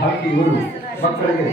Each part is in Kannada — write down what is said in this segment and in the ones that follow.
ಭಾಗಿ ಇವರು ಮಕ್ಕಳಿಗೆ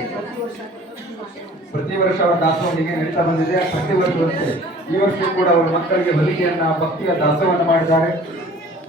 ಪ್ರತಿ ವರ್ಷ ಅವರ ದಾಸೋಹನಿಗೆ ನಡೀತಾ ಬಂದಿದೆ. ಪ್ರತಿ ವರ್ಷದಂತೆ ಈ ವರ್ಷ ಕೂಡ ಅವರ ಮಕ್ಕಳಿಗೆ ಹೊಲಿಗೆಯನ್ನ ಭಕ್ತಿಯ ದಾಸೋಹವನ್ನು ಮಾಡಿದ್ದಾರೆ.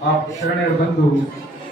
ಆ ಶರಣೆಯರು ಬಂದು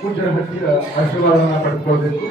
ಪೂಜ್ಯರ ಹತ್ತಿರ ಆಶೀರ್ವಾದವನ್ನು ಪಡೆದುಕೊಳ್ಬೇಕು.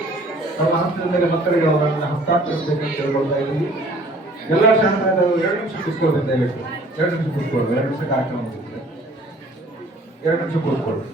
ತಮ್ಮ ಹಂತದ ಮೇಲೆ ಮಕ್ಕಳಿಗೆ ಅವರನ್ನು ಹಸ್ತಾಂತರಿಸಬೇಕಂತ ಕೇಳ್ಕೊಳ್ತಾ ಇದ್ದೀವಿ. ಎಲ್ಲ ಶರಣರು 2 ನಿಮಿಷ ಕೂತ್ಕೊಳ್ಬೇಕು. ದಯವಿಟ್ಟು 2 ನಿಮಿಷ ಕೂತ್ಕೊಳ್ಬೇಕು. 2 ನಿಮಿಷ ಕಾರ್ಯಕ್ರಮ ಮುಗಿದ್ರೆ 2 ನಿಮಿಷ ಕೂತ್ಕೊಳ್ಳಿ.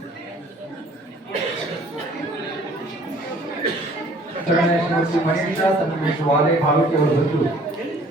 ಶರಣೆ ಶ್ರೀಮತಿ ಮನೀಷಾ ಸಂಗಮೇಶ್ ವಾಲೆ ಭಾವಿಕೆ ಅವರು ಬಂದು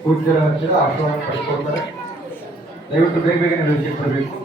ಪೂಜ್ಯರ ಹತ್ತಿರ ಆಶೀರ್ವಾದ ಪಡೆದುಕೊಳ್ತಾರೆ. ದಯವಿಟ್ಟು ಬೇಗ ಬೇಗನೆ ವೇದಿಕೆ ಬರಬೇಕು.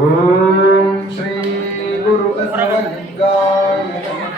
ಓಂ ಶ್ರೀ ಗುರು ಬಸವಲಿಂಗಾಯ ನಮಃ.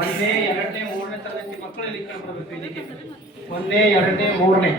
ಒಂದೇ ಎರಡನೇ ಮೂರನೇ ತರಗತಿ ಮಕ್ಕಳು ಇಲ್ಲಿ ಬರಬೇಕು. ಇಲ್ಲಿಗೆ 1ನೇ 2ನೇ 3ನೇ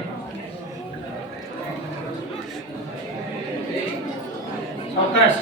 ಅವಕಾಶ.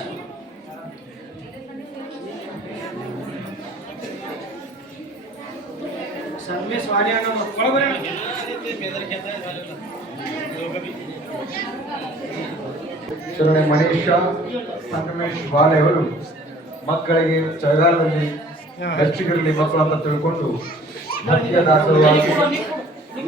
ಸನ್ಮೆ ಸ್ವಾರ್ಯಾನ ಮಕ್ಕಳು ಬರೋಣ. ಶರಣೆ ಮನೀಷಾ ಸಂಗಮೇಶ್ ವಾಲೆ ಅವರು ಮಕ್ಕಳಿಗೆ ಚಳಿಗಾಲದಲ್ಲಿ ಬೆಚ್ಚಗಿರಲಿ ಮಕ್ಕಳು ಅಂತ ತಿಳ್ಕೊಂಡು ಭಕ್ತಿಯ ದಾಸೋಹವಾಗಿ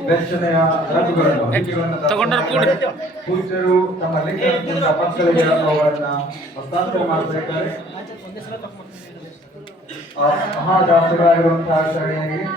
ಬೆಚ್ಚನೆಯ ರಘುಗಳನ್ನು ಪೂಜ್ಯರು ತಮ್ಮ ಲಿಂಗದಿಂದ ಮಕ್ಕಳಿಗೆ ಅವುಗಳನ್ನ ಹಸ್ತಾಂತರ ಮಾಡಬೇಕಾದ್ರೆ ಮಹಾದಾಸರಾಗಿರುವಂತಹ ಶರಣೆಯರಿಗೆ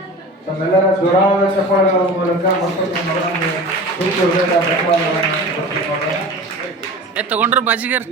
ತಮ್ಮೆಲ್ಲರ ಜ್ವರಾದ ಚಪ್ಪಾಳೆಗಳ ಮೂಲಕ ಮಕ್ಕಳಿಗೆ ಮಗನಿಗೆ ತಗೊಂಡ್ರು ಬಾಜಿಗರ್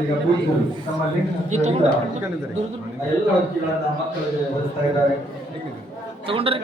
ಈಗ ಪೂಜ್ಯರು ತಮ್ಮ ಲಿಂಗದಿಂದ ಎಲ್ಲ ಅಕ್ಕಿಗಳನ್ನ ಮಕ್ಕಳಿಗೆ ಹೊಲಿಸ್ತಾ ಇದ್ದಾರೆ. ತಗೊಂಡ್ರಿ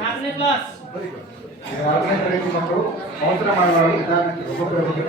ನಾಲ್ಕನೇ ಕ್ಲಾಸ್ 6ನೇ ತರಗತಿ ಮಕ್ಕಳು ಅವಸರ ಮಾಡುವ ವಿಧಾನಕ್ಕೆ ಒಬ್ಬೊಬ್ಬರಿಗೆ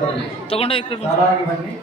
ತಗೊಂಡ ಸಾರಾಗಿ ಬನ್ನಿ.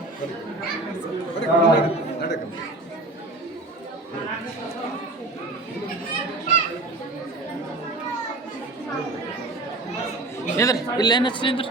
ಇಲ್ಲ ಏನು ಹಚ್ಚಿದ್ರು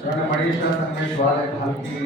ಶರಣ ಮಣೇಶ್ವರ ಸಂಗಮೇಶ್ ವಾಲೆ ಭಾಲ್ಕಿ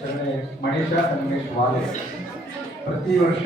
ಶರಣೆ ಮಣೇಶಾ ಸಂಗಮೇಶ್ ವಾಲೆ ಪ್ರತಿ ವರ್ಷ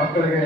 ಮಕ್ಕಳಿಗೆ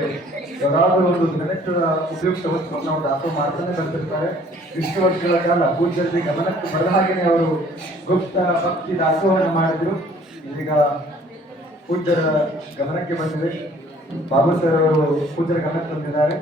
ಯಾವುದಾದ್ರೂ ಒಂದು ದಿನನಿತ್ಯದ ಉಪಯುಕ್ತ ವಸ್ತುವನ್ನು ನಾವು ದಾಸೋಹ ಮಾಡ್ತಾನೆ ಬರ್ತಿರ್ತಾರೆ. ಇಷ್ಟು ವರ್ಷಗಳ ಕಾಲ ಪೂಜ್ಯರಿಗೆ ಗಮನಕ್ಕೆ ಬರದ ಹಾಗೆಯೇ ಅವರು ಗುಪ್ತ ಭಕ್ತಿ ದಾಸೋಹವನ್ನು ಮಾಡಿದ್ರು. ಇದೀಗ ಪೂಜ್ಯರ ಗಮನಕ್ಕೆ ಬಂದಿದೆ. ಬಾಬು ಸರ್ ಅವರು ಪೂಜ್ಯರ ಗಮನಕ್ಕೆ ತಂದಿದ್ದಾರೆ.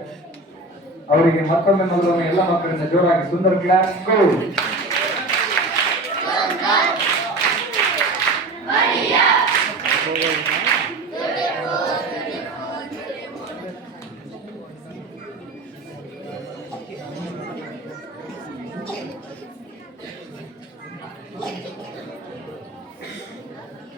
ಅವರಿಗೆ ಮತ್ತೊಮ್ಮೆ ಮೊದಲೊಮ್ಮೆ ಎಲ್ಲ ಮಕ್ಕಳಿಂದ ಜೋರಾಗಿ ಸುಂದರ ಕ್ಲಾಸ್ ಗೋ.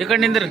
ಈ ಕಡೆ ನಿಂದ್ರಿ.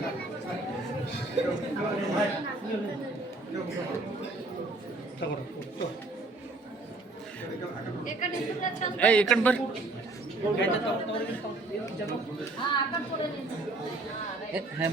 ಈ ಕಡೆ ಬರ್ರಿ.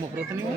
ಮುಗ್ರತ ನೀವು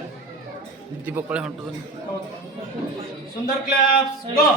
ವಿದ್ಯೆ ಬಕ್ಕಳೆ ಹೊಂಟದ. ಸುಂದರ್ ಕ್ಲಾಸ್ ಗೋ.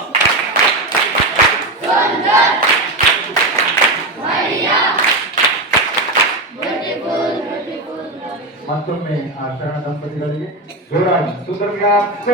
ಮತ್ತೊಮ್ಮೆ ಆ ಶರಣ ದಂಪತಿಗಳಿಗೆ ಜೋರಾಗಿ ಸುಂದರ ಕ್ಲಾಸ್.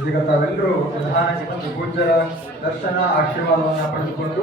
ಇದೀಗ ತಾವೆಲ್ಲರೂ ನಿಧಾನಕ್ಕೆ ಬಂದು ಪೂಜ್ಯರ ದರ್ಶನ ಆಶೀರ್ವಾದವನ್ನ ಪಡೆದುಕೊಂಡು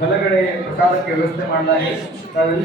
ಬಲಗಡೆ ಪ್ರಸಾದಕ್ಕೆ ವ್ಯವಸ್ಥೆ ಮಾಡಲಾಗಿದೆ. ತಾವೆಲ್ಲರೂ